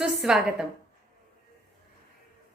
सुस्वागतम.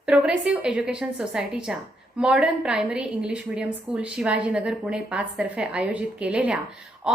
Progressive education सोसायटीच्या modern primary English medium school Shivajinagar Pune 5 तर्फे आयोजित केलेल्या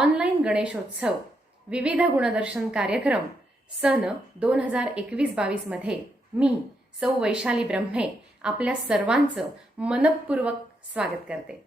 ऑनलाईन गणेशोत्सव विविध गुणदर्शन कार्यक्रम सन 2021-22 मध्ये मी सौ वैशाली ब्रह्मे आपल्या सर्वांचं मनपूर्वक स्वागत करते.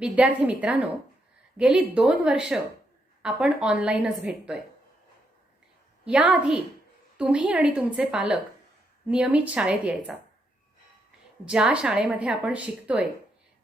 विद्यार्थी मित्रांनो, गेली 2 वर्ष आपण ऑनलाईनच भेटतोय. याआधी तुम्ही आणि तुमचे पालक नियमित शाळेत यायचा. ज्या शाळेमध्ये आपण शिकतोय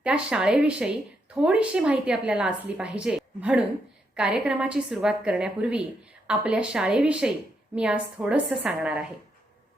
त्या शाळेविषयी थोडीशी माहिती आपल्याला असली पाहिजे. म्हणून कार्यक्रमाची सुरुवात करण्यापूर्वी आपल्या शाळेविषयी मी आज थोडंसं सांगणार आहे.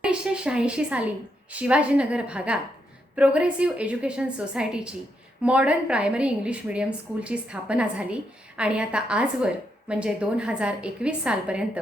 1986 साली शिवाजीनगर भागात प्रोग्रेसिव्ह एज्युकेशन सोसायटीची मॉडर्न प्रायमरी इंग्लिश मीडियम स्कूलची स्थापना झाली आणि आता आजवर म्हणजे 2021 सालपर्यंत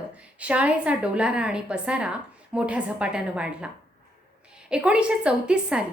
शाळेचा डोलारा आणि पसारा मोठ्या झपाट्यानं वाढला. 1934 साली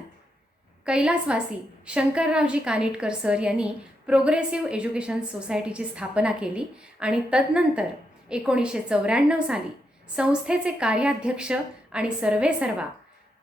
कैलासवासी शंकररावजी कानिटकर सर यांनी प्रोग्रेसिव्ह एज्युकेशन सोसायटीची स्थापना केली आणि तदनंतर 1994 साली संस्थेचे कार्याध्यक्ष आणि सर्वेसर्वा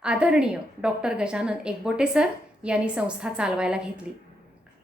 आदरणीय डॉक्टर गजानन एकबोटे सर यांनी संस्था चालवायला घेतली.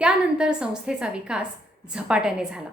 त्यानंतर संस्थेचा विकास झपाट्याने झाला.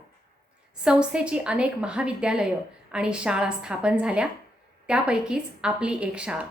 संस्थेची अनेक महाविद्यालयं आणि शाळा स्थापन झाल्या. त्यापैकीच आपली एक शाळा.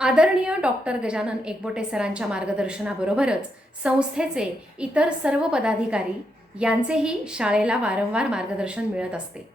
आदरणीय डॉक्टर गजानन एकबोटे सरांच्या मार्गदर्शनाबरोबरच संस्थेचे इतर सर्व पदाधिकारी यांचेही शाळेला वारंवार मार्गदर्शन मिळत असते.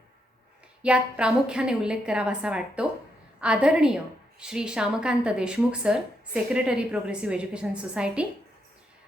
यात प्रामुख्याने उल्लेख करावासा वाटतो आदरणीय Shri Shyamkant Deshmukh sir, secretary progressive education society,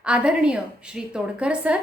आदरणीय श्री तोडकर सर,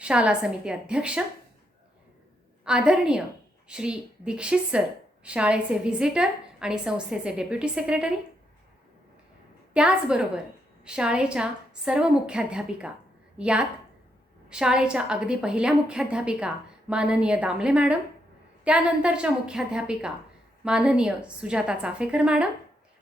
शाळा समिती अध्यक्ष, आदरणीय श्री दीक्षित सर, शाळेचे व्हिजिटर आणि संस्थेचे डेप्युटी सेक्रेटरी, त्याचबरोबर शाळेच्या सर्व मुख्याध्यापिका, यात शाळेच्या अगदी पहिल्या मुख्याध्यापिका माननीय दामले मॅडम, त्यानंतरच्या मुख्याध्यापिका माननीय सुजाता चाफेकर मॅडम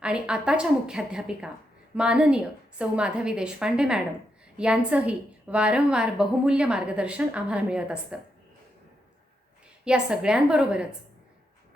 आणि आताच्या मुख्याध्यापिका माननीय सौ माधवी देशपांडे मॅडम यांचंही वारंवार बहुमूल्य मार्गदर्शन आम्हाला मिळत असतं. या सगळ्यांबरोबरच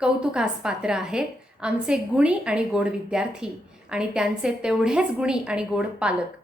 कौतुकास पात्र आहेत आमचे गुणी आणि गोड विद्यार्थी आणि त्यांचे तेवढेच गुणी आणि गोड पालक.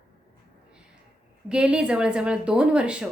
गेली जवळजवळ 2 वर्ष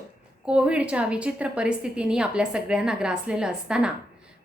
कोविडच्या विचित्र परिस्थितीने आपल्या सगळ्यांना ग्रासलेलं असताना,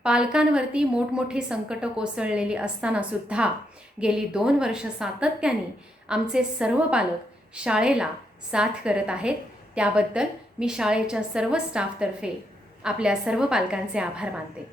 पालकांवरती मोठमोठी संकटं कोसळलेली असताना सुद्धा गेली 2 वर्ष सातत्याने आमचे सर्व पालक शाळेला साथ करत आहेत. त्याबद्दल मी शाळेच्या सर्व स्टाफतर्फे आपल्या सर्व पालकांचे आभार मानते.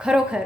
खरोखर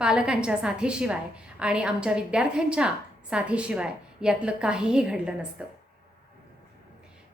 पालकांच्या साथीशिवाय आणि आमच्या विद्यार्थ्यांच्या साथीशिवाय यातलं काहीही घडलं नसतं.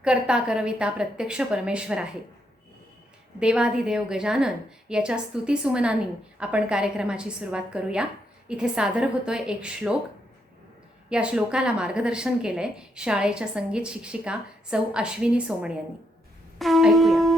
कर्ता करविता प्रत्यक्ष परमेश्वर आहे. देवाधिदेव गजानन याच्या स्तुतिसुमनांनी आपण कार्यक्रमाची सुरुवात करूया. इथे सादर होतोय एक श्लोक. या श्लोकाला मार्गदर्शन केलंय शाळेच्या संगीत शिक्षिका सौ अश्विनी सोमण यांनी. ऐकूया.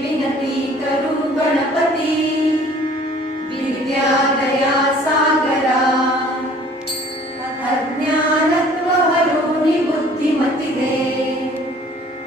विनती करू गणपती विद्यादया सागरा, अज्ञानत्व हरुनि बुद्धिमती दे,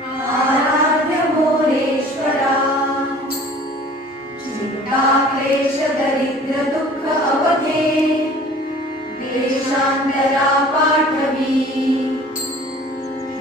आराध्य मोरेश्वरा. चिंता क्लेश दरिद्र दुःख अवघे, देशांतरा पाठवी.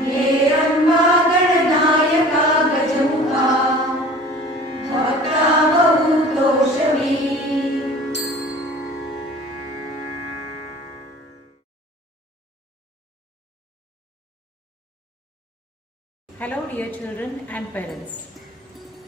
हे रंबा गणनायका गजमुखा, भक्ता बहुतोषवी. Hello dear children and parents.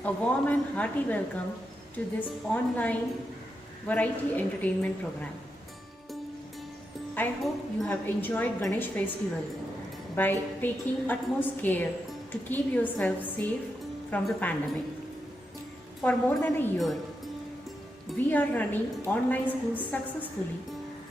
A warm and hearty welcome to this online variety entertainment program. I hope you have enjoyed Ganesh Festival by taking utmost care to keep yourself safe from the pandemic. For more than a year, we are running online schools successfully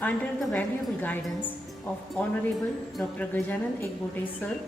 under the valuable guidance of Honorable Dr. Gajanan Ekbote Sir,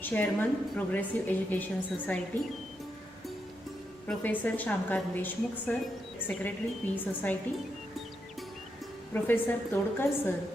Chairman, Progressive Education Society, Professor Shamkant Deshmukh Sir, Secretary, PE Society, Professor Todkar Sir,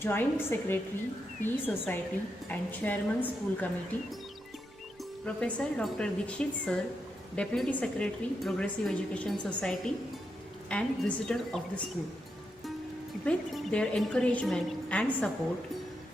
Joint Secretary, PE Society and Chairman, School Committee, Professor Dr. Dikshit Sir, Deputy Secretary, Progressive Education Society and visitor of the school. With their encouragement and support,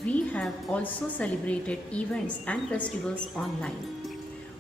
we have also celebrated events and festivals online.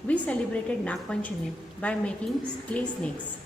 We celebrated Nag Panchami by making clay snakes.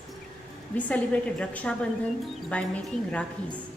We celebrated Raksha Bandhan by making Rakhis.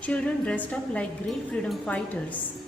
Children dressed up like great freedom fighters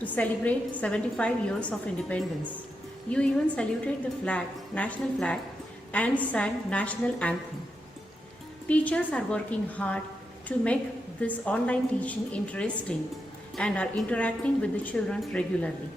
to celebrate 75 years of independence. You even saluted the flag, national flag, and sang national anthem. Teachers are working hard to make this online teaching interesting and are interacting with the children regularly.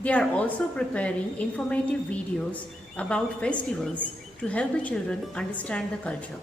They are also preparing informative videos about festivals to help the children understand the culture.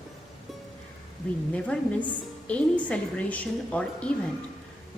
We never miss any celebration or event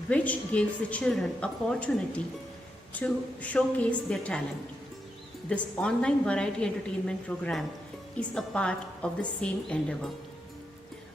which gives the children opportunity to showcase their talent. This online variety entertainment program is a part of the same endeavor.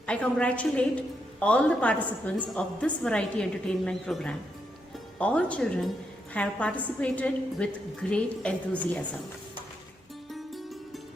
I congratulate all the participants of this variety entertainment program. All children have participated with great enthusiasm.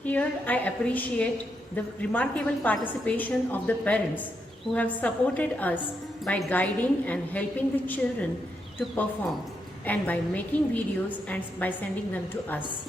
Here I appreciate the remarkable participation of the parents who have supported us by guiding and helping the children to perform and by making videos and by sending them to us.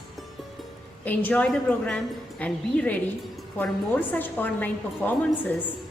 Enjoy the program and be ready for more such online performances.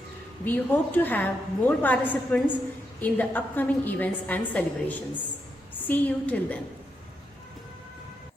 We hope to have more participants in the upcoming events and celebrations. See you till then.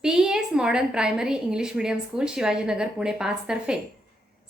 PES modern primary English medium school Shivajinagar Pune 5 तर्फे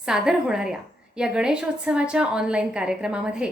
सादर होणाऱ्या या गणेशोत्सवाच्या online कार्यक्रमामध्ये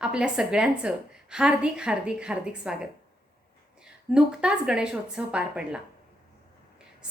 आपल्या सगळ्यांचं हार्दिक हार्दिक हार्दिक स्वागत. नुकताच गणेशोत्सव पार पडला.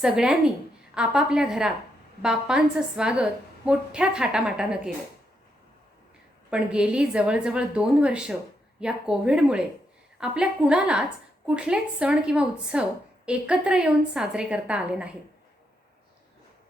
सगळ्यांनी आपापल्या घरात बाप्पांचं स्वागत मोठ्या थाटामाटानं केलं. पण गेली जवळजवळ 2 वर्ष या कोविडमुळे आपल्या कुणालाच कुठलेच सण किंवा उत्सव एकत्र येऊन साजरे करता आले नाहीत.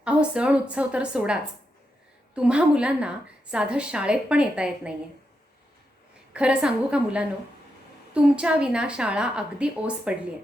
अहो, सण उत्सव तर सोडाच, तुम्हा मुलांना साधं शाळेत पण येता येत नाहीये. खरं सांगू का मुलांनो, तुमच्या विना शाळा अगदी ओस पडली आहे.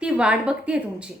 ती वाट बघतीये तुमची.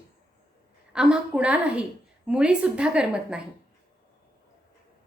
आम्हा कुणालाही मुळीसुद्धा करमत नाही.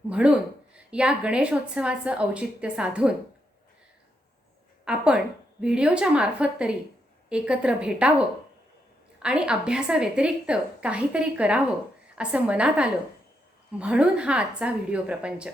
म्हणून या गणेशोत्सवाचं औचित्य साधून आपण व्हिडिओच्या मार्फत तरी एकत्र भेटावं आणि अभ्यासाव्यतिरिक्त काहीतरी करावं असं मनात आलं, म्हणून हा आजचा व्हिडिओ प्रपंच.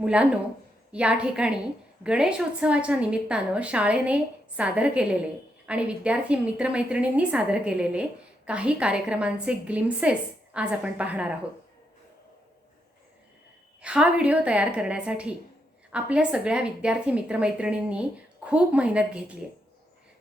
मुलांनो, या ठिकाणी गणेशोत्सवाच्या निमित्तानं शाळेने सादर केलेले आणि विद्यार्थी मित्रमैत्रिणींनी सादर केलेले काही कार्यक्रमांचे ग्लिम्सेस आज आपण पाहणार आहोत. हा व्हिडिओ तयार करण्यासाठी आपल्या सगळ्या विद्यार्थी मित्रमैत्रिणींनी खूप मेहनत घेतली आहे.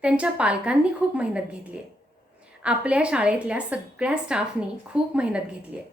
त्यांच्या पालकांनी खूप मेहनत घेतली आहे. आपल्या शाळेतल्या सगळ्या स्टाफनी खूप मेहनत घेतली आहे.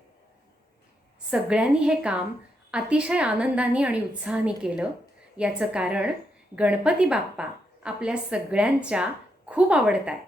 सगळ्यांनी हे काम अतिशय आनंदाने आणि उत्साहाने केलं. याचं कारण गणपती बाप्पा आपल्या सगळ्यांच्या खूप आवडताय,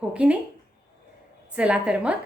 हो की नाही? चला तर मग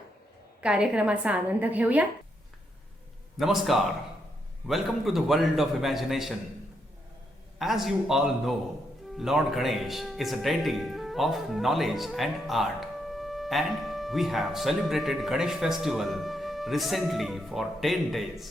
कार्यक्रमाचा आनंद घेऊया. Namaskar. Welcome to the world of imagination. As you all know, Lord Ganesh is a deity of knowledge and art, and we have celebrated Ganesh festival recently for 10 days.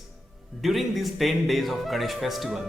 During these 10 days of Ganesh festival,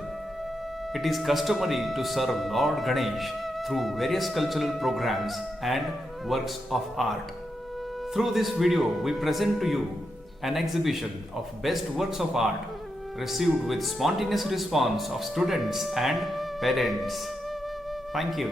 it is customary to serve Lord Ganesh through various cultural programs and works of art. Through this video, we present to you an exhibition of best works of art received with spontaneous response of students and parents. Thank you.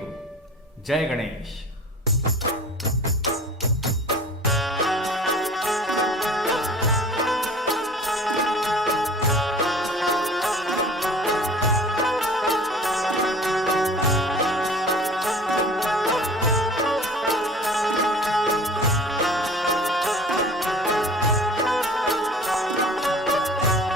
Jai Ganesh.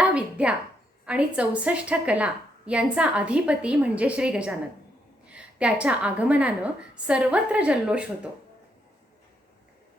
14 विद्या आणि 64 कला यांचा अधिपती म्हणजे श्री गजानन. त्याच्या आगमनानं सर्वत्र जल्लोष होतो.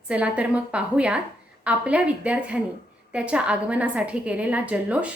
चला तर मग पाहूयात आपल्या विद्यार्थ्यांनी त्याच्या आगमनासाठी केलेला जल्लोष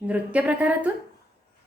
नृत्य प्रकारातून.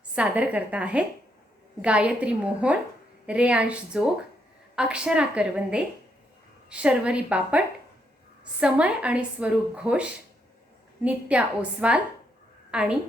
सादर करता आहेत गायत्री मोहोळ, रेयांश जोग, अक्षरा करवंदे, शर्वरी बापट, समय आणि स्वरूप घोष, नित्या ओसवाल आणि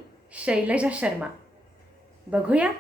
शैलजा शर्मा. बघूया.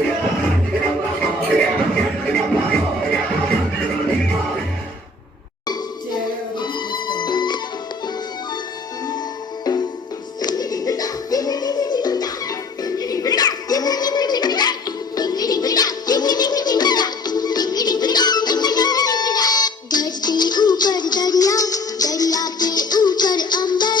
धरती ऊपर दरिया, दरिया के ऊपर अंबर,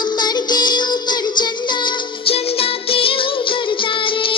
अंबर के ऊपर चंदा, चंदा के ऊपर तारे।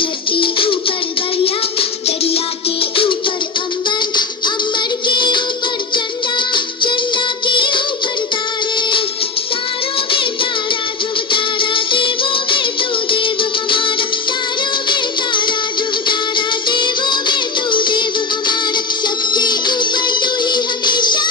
धरती ऊपर दरिया, दरिया के ऊपर अंबर, अंबर के ऊपर चंदा, चंदा के ऊपर तारे। तारों में तारा ध्रुव तारा, देवों में तू देव हमारा। तारों में तारा ध्रुव तारा, देवों में तू देव हमारा। सबसे ऊपर तू ही हमेशा।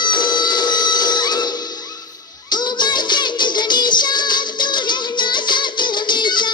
ओ माय फ्रेंड गणेशा, तू रहना साथ हमेशा।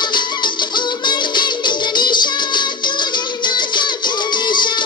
ओ माय फ्रेंड गणेशा, तू रहना साथ हमेशा।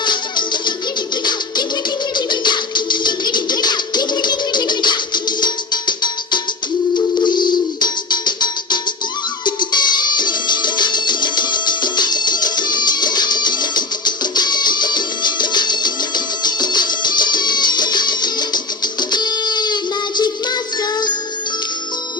मैजिक मास्टर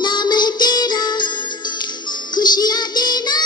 नाम है तेरा, खुशियाँ देना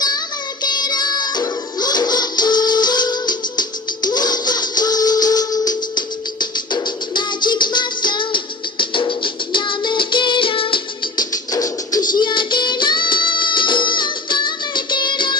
काम है तेरा। मैजिक मास्टर नाम है तेरा, खुशियाँ देना काम है तेरा।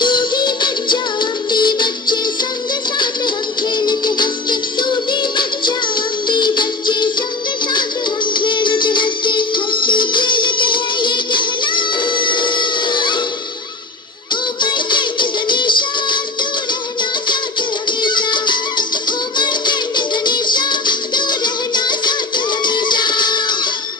तू भी बच्चा हम भी बच्चे, संग साथ हम खेलते हंसते। तू भी बच्चा हम भी बच्चे, संग साथ हम खेलते हंसते। हंसते खेलते हैं ये कहते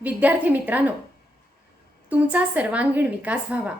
विद्यार्थी मित्रांनो, तुमचा सर्वांगीण विकास व्हावा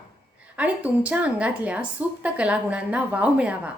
आणि तुमच्या अंगातल्या सुप्त कलागुणांना वाव मिळावा,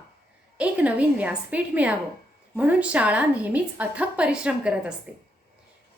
एक नवीन व्यासपीठ मिळावं म्हणून शाळा नेहमीच अथक परिश्रम करत असते.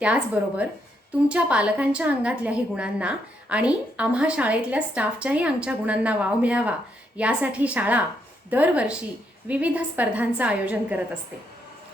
त्याचबरोबर तुमच्या पालकांच्या अंगातल्याही गुणांना आणि आम्हा शाळेतल्या स्टाफच्याही आमच्या गुणांना वाव मिळावा यासाठी शाळा दरवर्षी विविध स्पर्धांचं आयोजन करत असते.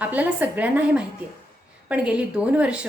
आपल्याला सगळ्यांना हे माहिती आहे, पण गेली 2 वर्ष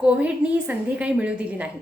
कोविडनी ही संधी काही मिळू दिली नाही.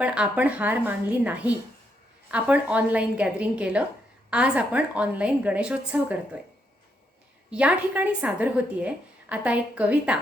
पण आपण हार मानली नाही. आपण ऑनलाईन गॅदरिंग केलं. आज आपण ऑनलाईन गणेशोत्सव करतोय. या ठिकाणी सादर होतीये आता एक कविता,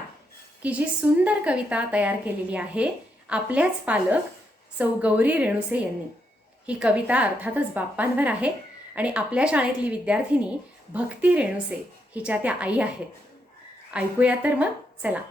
की जी सुंदर कविता तयार केलेली आहे आपल्याच पालक सौ गौरी रेणुसे यांनी. ही कविता अर्थातच बाप्पांवर आहे आणि आपल्या शाळेतली विद्यार्थिनी भक्ती रेणुसे हिच्या त्या आई आहेत. ऐकूया तर मग, चला.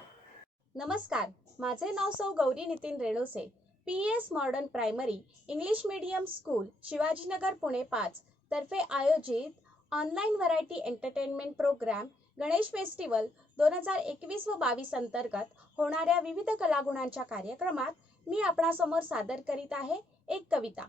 नमस्कार, माझे नाव सौ Gauri Nitin Renuse, PS modern primary English medium school Shivajinagar Pune 5 तर्फे आयोजित online variety entertainment programme Ganesh festival 2021 व 22 अंतर्गत होणाऱ्या विविध कलागुणांच्या कार्यक्रमात मी आपणासमोर सादर करीत आहे एक कविता.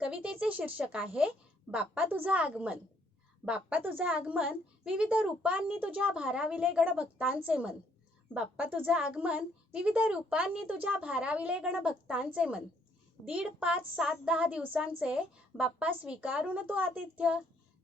कवितेचे शीर्षक आहे बाप्पा तुझं आगमन. बाप्पा तुझं आगमन, विविध रूपांनी तुझ्या भाराविले गण भक्तांचे मन. बाप्पा तुझं आगमन, विविध रूपांनी तुझ्या भाराविले गण भक्तांचे मन. 1.5, 5, 7, 10 दिवसांचे बाप्पा स्वीकारून तू आतिथ्य.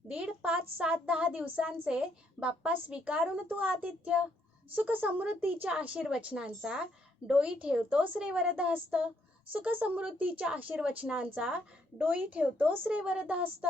1.5, 5, 7, 10 दिवसांचे बाप्पा स्वीकारून तू आतिथ्य. सुख समृद्धीच्या आशीर्वचनांचा डोई ठेवतोस रे वरद हस्त. सुख समृद्धीच्या आशीर्वचनांचा डोई ठेवतोस रे वरद हस्त.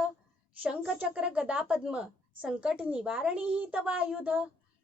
शंख चक्र गदा पद्म संकट निवारणी ही तव आयुध.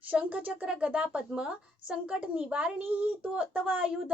शंख चक्र गदा पद्म संकट निवारणी ही तव आयुध.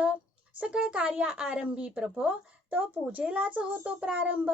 सकळ कार्य आरंभी प्रभो तव पूजेलाच होतो प्रारंभ.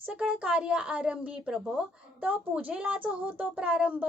सकळ कार्य आरंभी प्रभो तव पूजेलाच होतो प्रारंभ.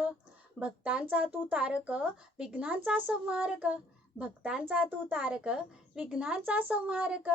भक्तांचा तू तारक विघ्नांचा संहारक. भक्तांचा तू तारक विघ्नांचा संहारक.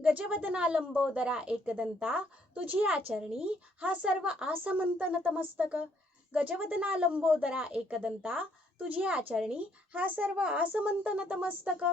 गजवदना लंबोदरा एकदंता तुझी आचरणी हा सर्व आसमंत नतमस्तक. गजवदना लंबोदरा एकदंता तुझी आचरणी हा सर्व आसमंत नतमस्तक.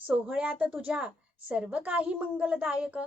सोहळ्यात तुझ्या सर्व काही मंगलदायक.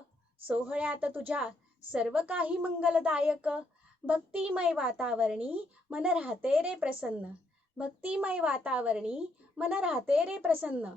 सोहळ्यात तुझ्या सर्व काही मंगलदायक. भक्तिमय वातावरणी मन राहते रे प्रसन्न. भक्तिमय वातावरणी मन राहते रे प्रसन्न.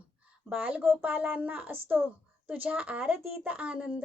बालगोपालांना असतो तुझ्या आरतीत आनंद.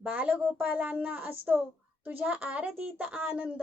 बालगोपालांना असतो तुझ्या आरतीत आनंद.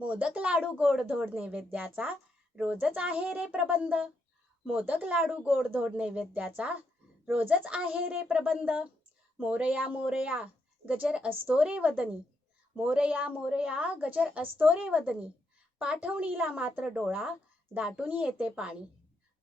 मोदक लाडू गोडधोड नैवेद्याचा रोजच आहे रे प्रबंध. मोदक लाडू गोडधोड नैवेद्याचा रोजच आहे रे प्रबंध. मोरया मोरया गजर असतो रे वदनी. मोरया मोरया गजर असतो रे वदनी. पाठवणीला मात्र डोळा दाटून येते पाणी.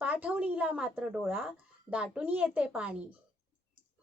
पाठवणीला मात्र डोळा दाटून येते पाणी.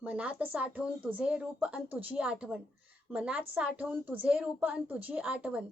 मनात साठवून तुझे रूप अन तुझी आठवण. मनात साठवून तुझे रूप अन तुझी आठवण.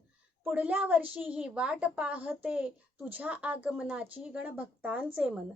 पुढल्या वर्षी ही वाट पाहते तुझ्या आगमनाची गणभक्तांचे मन.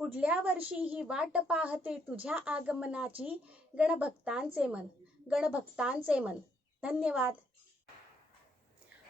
पुढल्या वर्षी ही वाट पाहते तुझ्या आगमनाची गणभक्तांचे मन. गणभक्तांचे मन. धन्यवाद.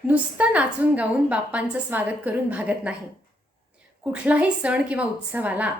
नुसतं नाचून गाऊन बाप्पांचं स्वागत करून भागत नाही. कुठलाही सण किंवा उत्सव आला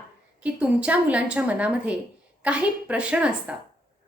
की तुमच्या मुलांच्या मनामध्ये काही प्रश्न असतात,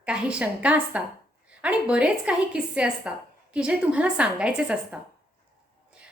काही शंका असतात आणि बरेच काही किस्से असतात की जे तुम्हाला सांगायचेच असतात.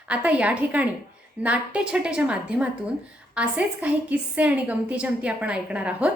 आता या ठिकाणी नाट्यछटेच्या माध्यमातून असेच काही किस्से आणि गमती जमती आपण ऐकणार आहोत.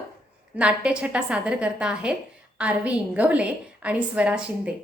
नाट्यछटा सादर करता आहेत आरवी इंगवले आणि स्वरा शिंदे.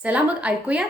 चला मग ऐकूया.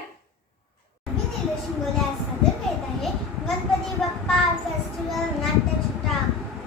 मी निलेश शिंगोले आज सादर करीत आहे गणपती बाप्पा फेस्टिवल नाट्यछटा.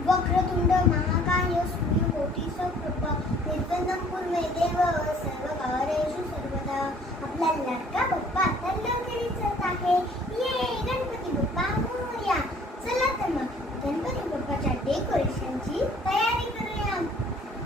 वक्रतुंड महाकाय सूर्यकोटी समप्रभ निर्विघ्नं कुरु देव सर्वकार्येषु सर्वदा. आपला लाडका बाप्पा तर लवकरच येत आहे. ये गणपती बाप्पा मोरया. चला तर मग गणपती बाप्पाच्या डेकोरेशनची तयारी करूया.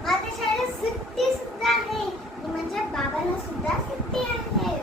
माझ्या शाळेला सुट्टी सुद्धा आहे. माझ्या बाबांना सुद्धा सुट्टी आहे.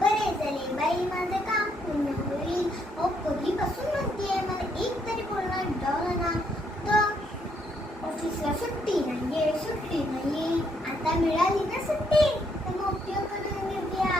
बरे झाले बाई, माझं काम पूर्ण होईल. कधीपासून म्हणतेय मला एक तरी पूर्ण डॉल ना. तर ऑफिसला सुट्टी नाहीये. आता मिळाली ना सुट्टी तर मग उपयोग करून घेऊया.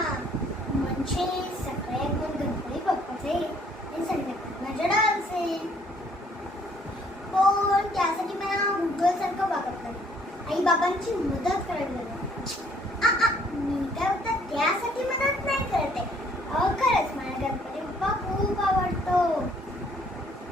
म्हणजे सगळ्यात पण गणपती बाप्पाचे आणि संध्याकाळी माझ्या डॉलचे. पण त्यासाठी मला गुगल सारखं वागत नाही. आई बाबांची मदत करायला लागली. मी काय होता त्यासाठी मदत नाही करते. खरंच मला गणपती बाप्पा खूप आवडतो.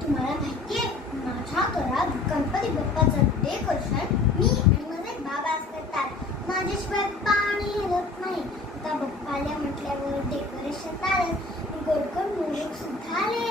तुम्हाला माहितीये माझ्या घरात गणपती बाप्पाचं डेकोरेशन मी आणि माझे बाबाच करतात. माझ्याशिवाय पाणी हलत नाही. आता बाप्पा आल्या म्हटल्यावर डेकोरेशन आलं. गोडगोड मोदक सुद्धा आले.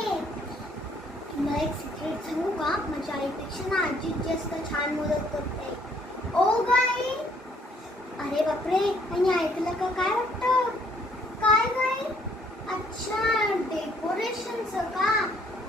तुम्हाला एक सिक्रेट सांगू का? माझ्या आईपेक्षा ना आजीच जास्त छान मदत करते. ओ गाई, अरे बापरे, आणि ऐकलं का? काय वाटतं? काय गाई? अच्छा, डेकोरेशनचं का?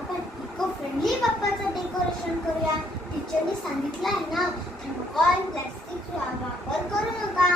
आपण इको फ्रेंडली बाप्पाचं डेकोरेशन करूया. टीचरने सांगितलं आहे ना, थर्मोकॉल प्लास्टिकचा वापर करू नका.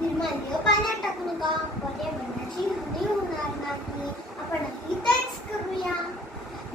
निर्माल्य पाण्यात टाकू नका. पर्यावरणाची हानी होणार नाही. आपण तेच करूया.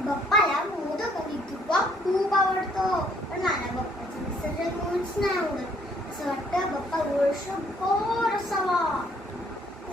बाप्पाला मोदक आणि तुपा खूप आवडतो. पण मला बाप्पाचं विसर्जन कोणच नाही आवडत. असं वाटतं बाप्पा वर्षभर असावा.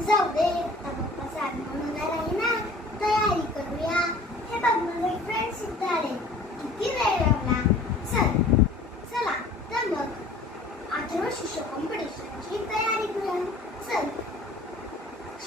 जाऊ दे, आता बाप्पाचं आगमन होणार आहे ना, तयारी करूया. हे बघ, माझे फ्रेंड सुद्धा आले. किती वेळ लावला. चला तर मग अथर्व शिष्य कॉम्पिटिशनची तयारी करूया. चल.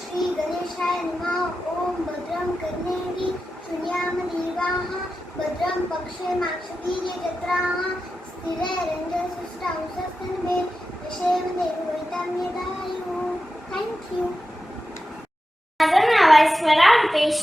श्री गणेशाय नमः. ओम भद्रं कर्णेभिः शृणुयाम देवाः. भद्रं पक्षे माक्षवीर्यजत्राः. स्थिरैरञ्जनसुष्ठुस्थिरैर्मे यशेम देवैतां यदायुः. थँक्यू. माझं नाव आहे स्वरा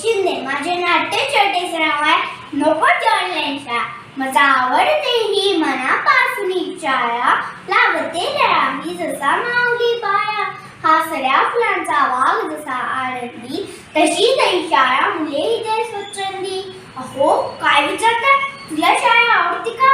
शिंदे. माझे नाट्यछटेचं नाव आहे नकोच ऑनलाईन शाळा. माझा आवडते ही मनापासून इच्छाया. लागते राही जसा माऊली पाया. हा सगळ्या फुलांचा वाघ जसा आनंदी. तशी तरी शाळा मुले इथे स्वच्छंदी. अहो, काय विचारता? तुला शाळा आवडते का?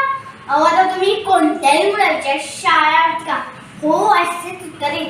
अहो, आता तुम्ही कोणत्याही मुलाच्या शाळा आवडते का? हो असेच उत्तरे.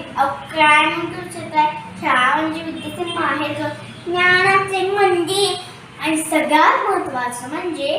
काय म्हणतो काय? शाळा म्हणजे विद्येचे माहेर, ज्ञानाचे मंदिर, आणि सगळ्यात महत्त्वाचं म्हणजे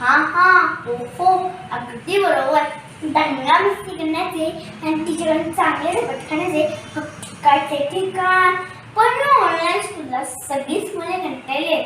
हो अगदी बरोबर, दंगा मस्ती करण्याचे आणि टीचरांचे चांगले रिपोर्ट करण्याचे हक्काचे ठिकाण. पण ऑनलाईन स्कूलला सगळीच मुले कंटाळले.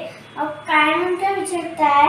काय म्हणता विचारताय?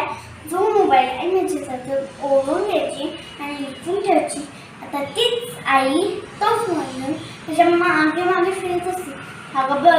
जो मोबाईल आणि माझ्यासारखं ओढून द्यायची आणि लिखून ठेवायची. आता तीच आई तोच म्हणून त्याच्या मागे फिरत असते. अगं बघ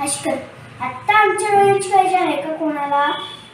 अशी कर. आत्ता आमच्या डोळ्यांची काळजी आहे का कोणाला?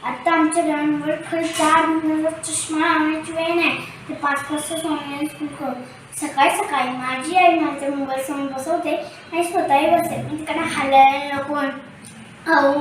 आत्ता आमच्या डोळ्यांवर खरं 4 महिन्याचा चष्मा लावण्याची वेळ नाही. ते 5 तास ऑनलाईन स्कूल करू. सकाळी माझी आई माझ्या मोबाईल समोर बसवते आणि स्वतःही बसते. मी तिकडे हालायला नको. अहो,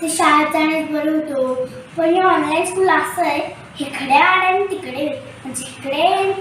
ते शाळेत जाण्यास बरं होतो. पण हे ऑनलाईन स्कूल असं आहे, इकडे आणि तिकडे, म्हणजे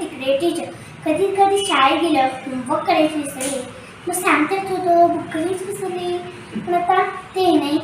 तिकडे टीचर. कधी शाळेत गेलं होमवर्क करायची विसरली. मग सांगतात होतो बुकरीच विसरली. पण आता ते नाही.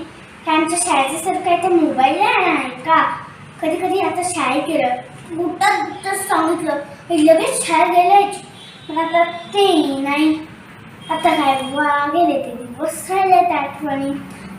आमच्या शाळेचं सर काय तर मोबाईल आहे का? कधी आता शाळेत गेलं बुटं सांगितलं लगेच शाळेत गेलं. पण आता ते नाही. आता काय गेले ते दिवस राहिले त्या आठवणी.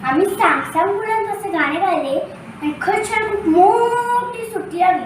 आम्ही सांग मुलांना असे गाणे गायले आणि खरंच मोठी सुट्टी आली.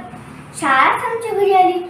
शाळाच आमच्या घरी आली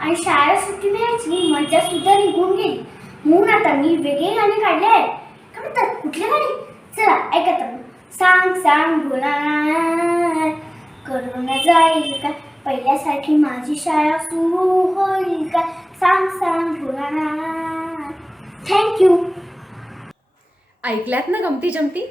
आणि शाळेत सुट्टी मिळायची मजा सुद्धा निघून गेली. म्हणून आता मी वेगळे गाणे काढले आहेत. का म्हणतात? कुठले गाणे? चला ऐकत. सांग भोला करून जाईल का? पहिल्यासारखी माझी शाळा सुरू होईल का? सांग भोला. थँक्यू. ऐकल्यात ना गमती जमती?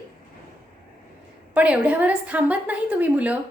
पण एवढ्यावरच थांबत नाही तुम्ही मुलं.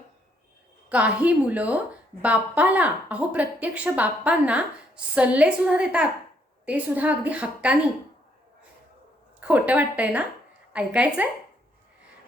काही मुलं बाप्पाला, अहो प्रत्यक्ष बाप्पांना सल्ले सुद्धा देतात, ते सुद्धा अगदी हक्कानी. खोटं वाटतंय ना? ऐकायचंय?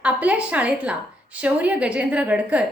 आपल्या शाळेतला शौर्य गजेंद्र गडकर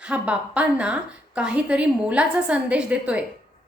हा बाप्पांना काहीतरी मोलाचा संदेश देतोय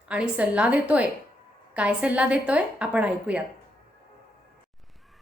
आणि सल्ला देतोय. काय सल्ला देतोय आपण ऐकूयात.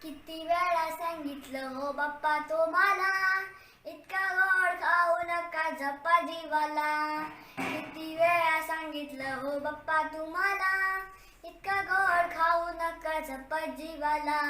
किती वेळा सांगितलं हो बाप्पा तुम्हाला, इतका गोड खाऊ नका झप्पा जीवाला. किती वेळा सांगितलं हो बाप्पा तुम्हाला, इतका गोड खाऊ नका झप्पा जीवाला.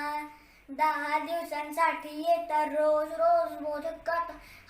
10 दिवसांसाठी येतं रोज रोज मोदक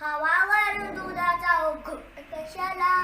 हवावर दुधाचा हो घोट कशाला.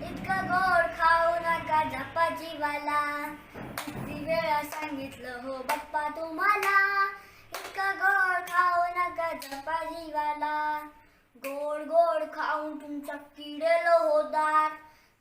इतकं गोड खाऊ नका झप्पा जीवाला. किती वेळा सांगितलं हो बाप्पा तुम्हाला, इतकं गोड खाऊ नका झप्पा जीवाला. गोड गोड खाऊन तुमचा किडलो हो दात,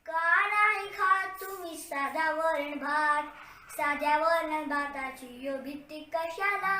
का नाही खात तुम्ही साधा वरण भात. साध्या वरण भाताची यो भीती कशाला.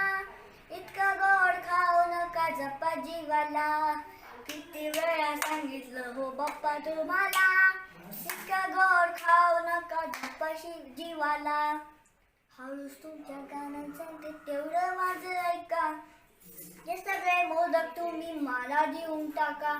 इतकं गोड खाऊ नका झप्पा जीवाला. किती वेळा सांगितलं हो बाप्पा तुम्हाला, इतकं गोड खाऊ नका झप्पा जीवाला. हळूच तुमच्या गाणं सांगते तेवढं माझं ऐका. हे सगळे मोदक तुम्ही मला देऊन टाका.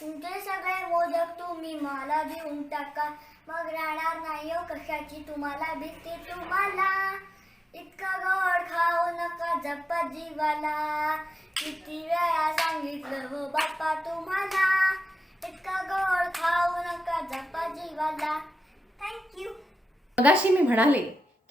तुमचे सगळे मोदक तुम्ही मला देऊन टाका. मग राहणार नाही हो कशाची तुम्हाला भीती तुम्हाला. इतका गोड खाऊ नका झप्पा जीवाला. किती वेळा सांगितलं हो बाप्पा तुम्हाला, इतका गोड खाऊ नका झप्पा जीवाला. थँक्यू. मगाशी मी म्हणाले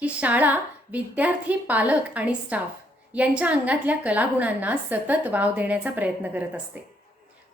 की शाळा, विद्यार्थी, पालक आणि स्टाफ यांच्या अंगातल्या कलागुणांना सतत वाव देण्याचा प्रयत्न करत असते.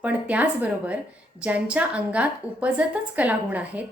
पण त्याचबरोबर ज्यांच्या अंगात उपजतच कलागुण आहेत,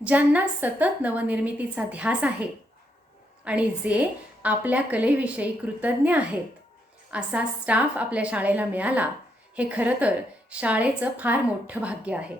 ज्यांना सतत नवनिर्मितीचा ध्यास आहे आणि जे आपल्या कलेविषयी कृतज्ञ आहेत, असा स्टाफ आपल्या शाळेला मिळाला, हे खरं तर शाळेचं फार मोठं भाग्य आहे.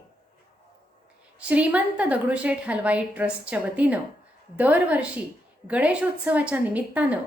श्रीमंत दगडूशेठ हलवाई ट्रस्टच्या वतीनं दरवर्षी गणेशोत्सवाच्या निमित्तानं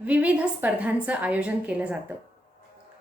विविध स्पर्धांचं आयोजन केलं जातं.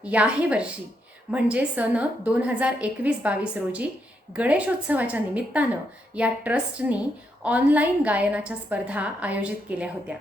याही वर्षी म्हणजे सन 2021-22 रोजी गणेशोत्सवाच्या निमित्तानं या ट्रस्टनी ऑनलाईन गायनाच्या स्पर्धा आयोजित केल्या होत्या.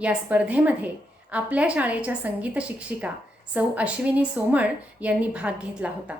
या स्पर्धेमध्ये आपल्या शाळेच्या संगीत शिक्षिका सौ अश्विनी सोमण यांनी भाग घेतला होता.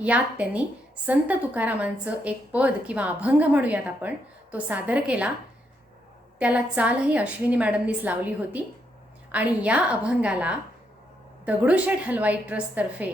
यात त्यांनी संत तुकारामांचं एक पद किंवा अभंग म्हणूयात आपण, तो सादर केला. त्याला चालही अश्विनी मॅडमनीच लावली होती आणि या अभंगाला दगडूशेठ हलवाई ट्रस्टतर्फे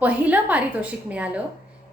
पहिलं पारितोषिक मिळालं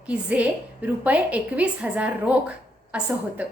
की जे ₹21,000 रोख असं होतं.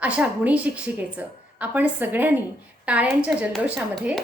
अशा गुणी शिक्षिकेचं आपण सगळ्यांनी टाळ्यांच्या जल्लोषामध्ये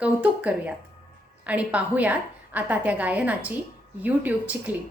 कौतुक करूयात आणि पाहूयात आता त्या गायनाची यूट्यूबची क्लिप.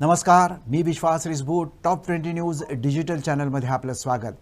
नमस्कार, मी विश्वास रिसबूट. टॉप 20 न्यूज डिजिटल चॅनलमध्ये आपलं स्वागत.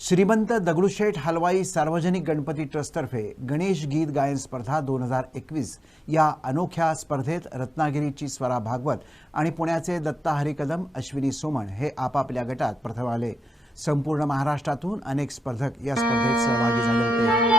श्रीमंत दगडूशेठ हलवाई सार्वजनिक गणपती ट्रस्टतर्फे गणेश गीत गायन स्पर्धा 2021 या अनोख्या स्पर्धेत रत्नागिरीची स्वरा भागवत आणि पुण्याचे दत्ता हरी कदम, अश्विनी सोमण हे आपापल्या गटात प्रथम आले. संपूर्ण महाराष्ट्रातून अनेक स्पर्धक या स्पर्धेत सहभागी झाले होते.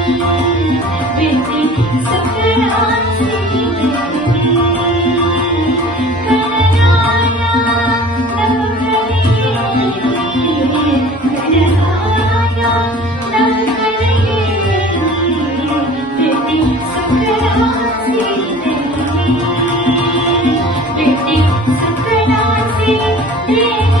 Thank you.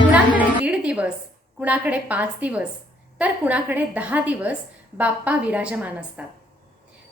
कुणाकडे 1.5 दिवस, कुणाकडे 5 दिवस, तर कुणाकडे 10 दिवस बाप्पा विराजमान असतात.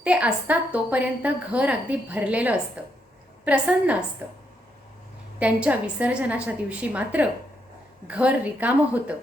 ते असतात तोपर्यंत घर अगदी भरलेलं असतं, प्रसन्न असतं. त्यांच्या विसर्जनाच्या दिवशी मात्र घर रिकामं होतं,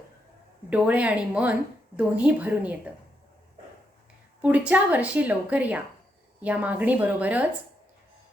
डोळे आणि मन दोन्ही भरून येतं. पुढच्या वर्षी लवकर या, या मागणीबरोबरच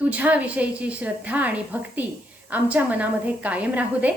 तुझ्याविषयीची श्रद्धा आणि भक्ती आमच्या मनामध्ये कायम राहू दे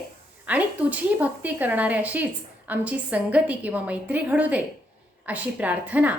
आणि तुझी भक्ती करणाऱ्याशीच आमची संगती किंवा मैत्री घडू दे, अशी प्रार्थना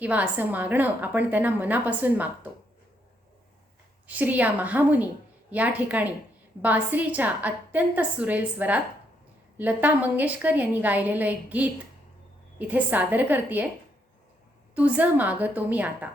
किंवा असं मागणं आपण त्यांना मनापासून मागतो. श्री या महामुनी या ठिकाणी बासरीच्या अत्यंत सुरेल स्वरात लता मंगेशकर यांनी गायलेलं एक गीत इथे सादर करतेय, तुझं मागतो मी आता.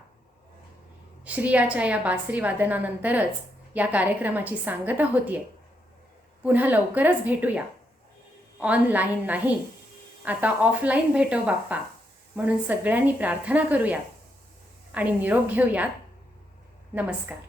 श्रियाच्या या बासरी वादनानंतरच या कार्यक्रमाची सांगता होतीये. पुन्हा लवकरच भेटूया. ऑनलाईन नाही, आता ऑफलाईन भेटो बाप्पा, म्हणून सगळ्यांनी प्रार्थना करूयात आणि निरोप घेऊयात. नमस्कार.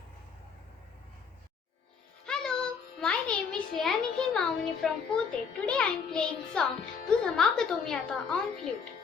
Hello, my name is Shreya Nikhil Mamuni from 4th A. Today I am playing song Tuza Magato Miyata on flute.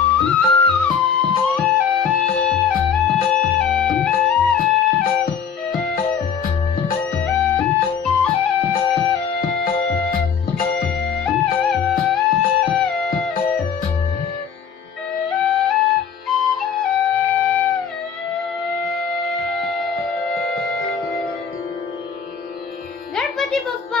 Ganpati Bappa